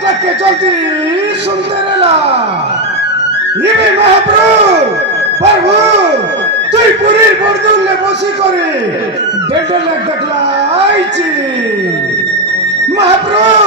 के जल्दी सुनते रहला इबे महाप्रभु प्रभु তুই পুরীর বরদুল্লে বসি করে ডেটে লাগ দেখলা আইছি মহাপ্রভু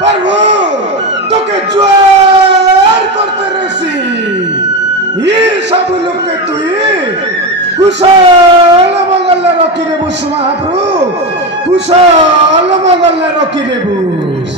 প্রভু তোকে জোয়ার করতে রেছি এই সব লোককে তুই কুশল মঙ্গলে রকি দেবুস মহাপ্রভু কুশল মঙ্গলে রকি দেবুস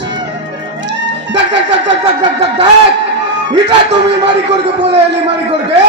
দেখ দেখ দেখ দেখ দেখ দেখ দেখ দেখ এটা তুমি মারি করকে বলে এলি মারি করকে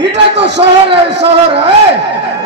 এটা তো শহর है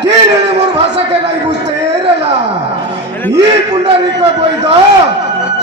কি রে মোর ভাষাকে নাই বুঝতে রেলা এই পুন্ডরিক বৈদ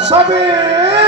সবে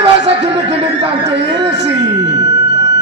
ভাষা কিনে কিনে জানতে রেছি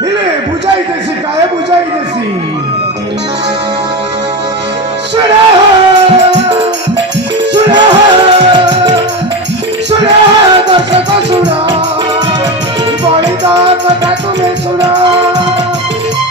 ইলে বুঝাই দেছি কায়ে বুঝাই দেছি সুরা সুরা সুরা দর্শক সুরা বৈদ কথা তুমি শুনো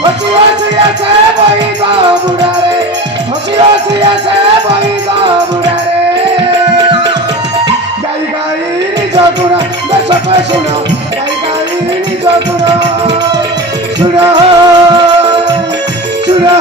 हसी हसी ऐसे बहिदा बुढ़ारे हसी हसी ऐसे बहिदा बुढ़ारे गाई गाई निज गुण दर्शक सुनो गाई गाई निज गुण सुनो सुनो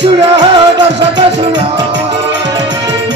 सुनो दर्शक सुनो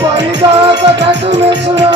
बहिदा कथा तुम्हें सुनो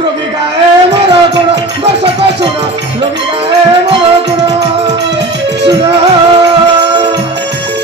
रोगी गाए मोर गुण दर्शक सुनो रोगी गाए मोर गुण सुनो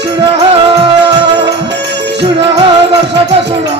सुनो सुनो दर्शक सुनो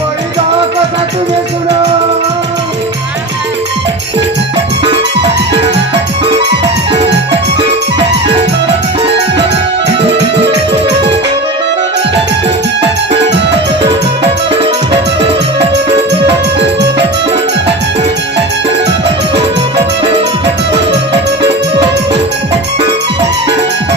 बहिदा कथा तुम्हें सुनो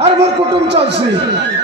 और मोर कुटुंब चलसी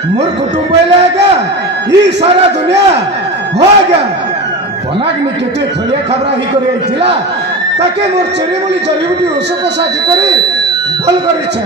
मोर कुटुंब बोले क्या ये सारा दुनिया हो गया बनाग्नि केते खलिया खबरा ही करे ताके मोर चेरी बोली जड़ी बुटी ओसो को साथी करे भल करी छे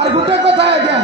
আর গোটে কথা আজ্ঞা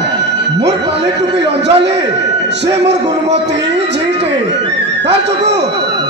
মোর পালে টুকি অঞ্জলি সে মোর গুণমতী ঝিটে তার যোগু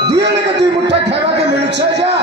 দুইকে দুই মুঠা খাইবাকে মিলুছে আজ্ঞা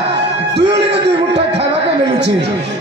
দুইকে দুই মুঠা খাইবাকে মিলুছে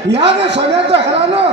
ইয়াদে সময় তো হেলানো